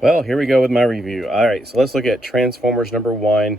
Well, here we go with my review. All right, so let's look at Transformers number 1.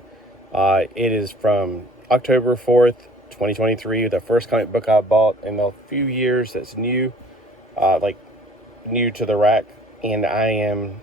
It is from October 4th, 2023, the first comic book I bought in a few years that's new, new to the rack, and I'm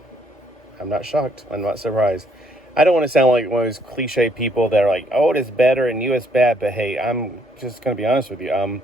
not shocked. I'm not surprised. I don't want to sound like one of those cliche people that are like, old is better and new is bad, but hey, I'm just going to be honest with you. I'm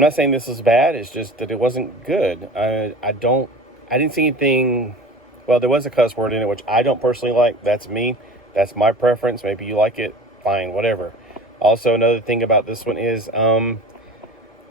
not saying this is bad, it's just that it wasn't good. I didn't see anything. Well, there was a cuss word in it, which I don't personally like. That's me. That's my preference. Maybe you like it. Fine, whatever. Also, another thing about this one is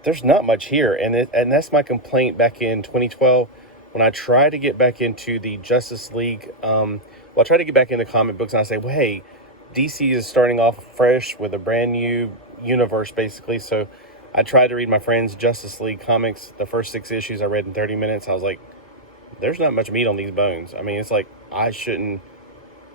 there's not much here. And that's my complaint back in 2012 when I tried to get back into the Justice League. I tried to get back into comic books, and I say, well, hey, DC is starting off fresh with a brand new universe, basically. So I tried to read my friend's Justice League comics. The first 6 issues I read in 30 minutes. I was like, there's not much meat on these bones. I mean, it's like I shouldn't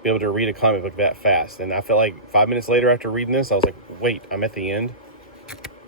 be able to read a comic book that fast. And I felt like 5 minutes later after reading this, I was like, wait, I'm at the end?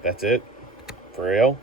That's it? For real?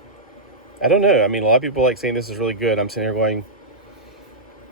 I don't know. I mean, a lot of people like saying this is really good. I'm sitting here going,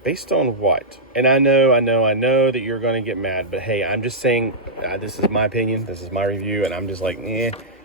based on what? And I know that you're going to get mad. But hey, I'm just saying, this is my opinion. This is my review. And I'm just like,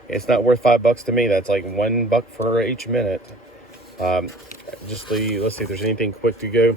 it's not worth $5 to me. That's like $1 for each minute. Let's see if there's anything quick to go.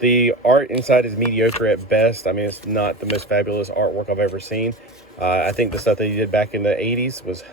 The art inside is mediocre at best. I mean, it's not the most fabulous artwork I've ever seen. I think the stuff that he did back in the 80s was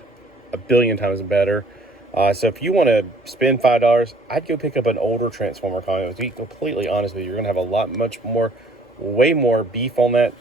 a billion times better. So if you want to spend $5, I'd go pick up an older Transformer comic. To be completely honest with you, you're going to have way more beef on that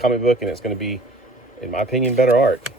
comic book, and it's going to be, in my opinion, better art.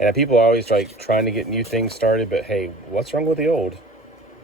And people are always like trying to get new things started, but hey, what's wrong with the old?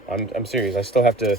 I'm serious. I still have to.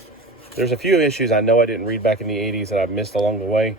There's a few issues I know I didn't read back in the 80s that I've missed along the way.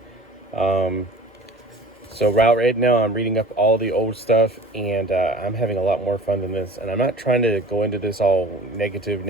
So right now I'm reading up all the old stuff, and I'm having a lot more fun than this. And I'm not trying to go into this all negative.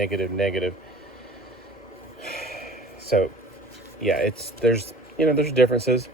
So yeah, there's differences.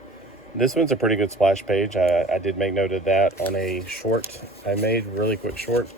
This one's a pretty good splash page. I did make note of that on a short I made, really quick short.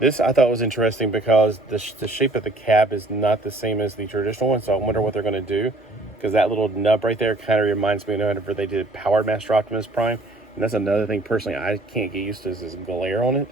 This I thought was interesting because the shape of the cab is not the same as the traditional one, so I wonder what they're going to do. Because that little nub right there kind of reminds me of whenever they did Powered Master Optimus Prime. And that's another thing, personally, I can't get used to is this glare on it.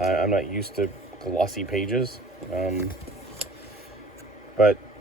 I'm not used to glossy pages. But,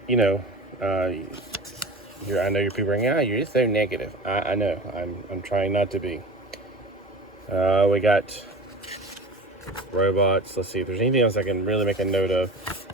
I know your people are saying, you're just so negative. I know. I'm trying not to be. We got robots. Let's see if there's anything else I can really make a note of.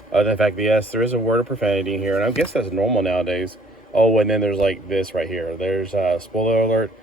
Other than the fact that, yes, there is a word of profanity in here, and I guess that's normal nowadays. Oh, and then there's like this right here. There's, spoiler alert,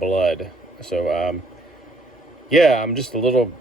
blood. So, I'm just a little,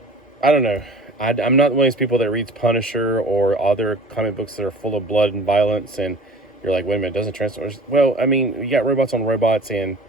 I don't know. I'm not one of these people that reads Punisher or other comic books that are full of blood and violence, and you're like, wait a minute, doesn't Transformers? Well, I mean, you got robots on robots, and,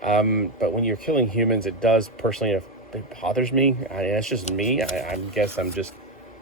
but when you're killing humans, it does personally, it bothers me. It's just me. I guess I'm just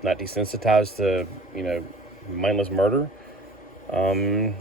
not desensitized to, mindless murder. I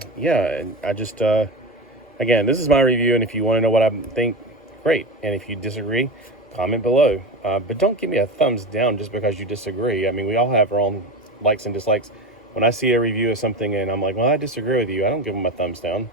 just, again, this is my review, and if you want to know what I think, great. And if you disagree, comment below. But don't give me a thumbs down just because you disagree. I mean, we all have our own likes and dislikes. When I see a review of something and I'm like, well, I disagree with you, I don't give them a thumbs down.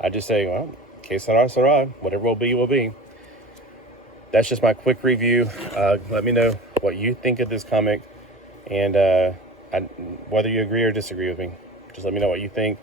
I just say, well, que será, será. Whatever will be, will be. That's just my quick review. Let me know what you think of this comic, and whether you agree or disagree with me. Just let me know what you think.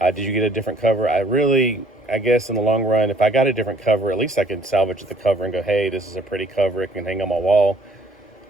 Did you get a different cover? I guess in the long run, if I got a different cover, at least I could salvage the cover and go, hey, this is a pretty cover. It can hang on my wall.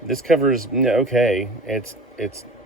This cover is okay. It's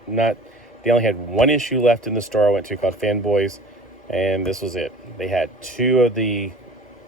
not. They only had one issue left in the store I went to called Fanboys, and this was it. They had 2 of the,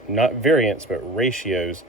not variants, but ratios.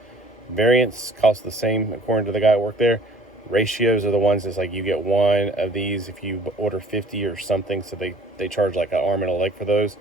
Variants cost the same, according to the guy who worked there. Ratios are the ones that's like you get 1 of these if you order 50 or something. So they charge like an arm and a leg for those.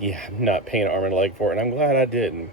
Yeah, I'm not paying an arm and a leg for it, and I'm glad I didn't.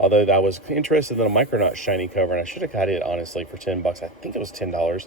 Although I was interested in a Micronauts shiny cover, and I should have got it, honestly, for $10. I think it was $10.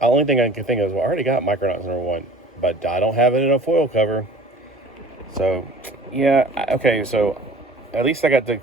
The only thing I can think of is, well, I already got Micronauts number 1, but I don't have it in a foil cover. So, yeah, okay, so at least I got to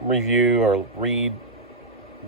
review or read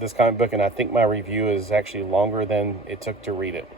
this comic book, and I think my review is actually longer than it took to read it.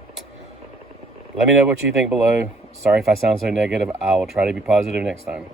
Let me know what you think below. Sorry if I sound so negative. I will try to be positive next time.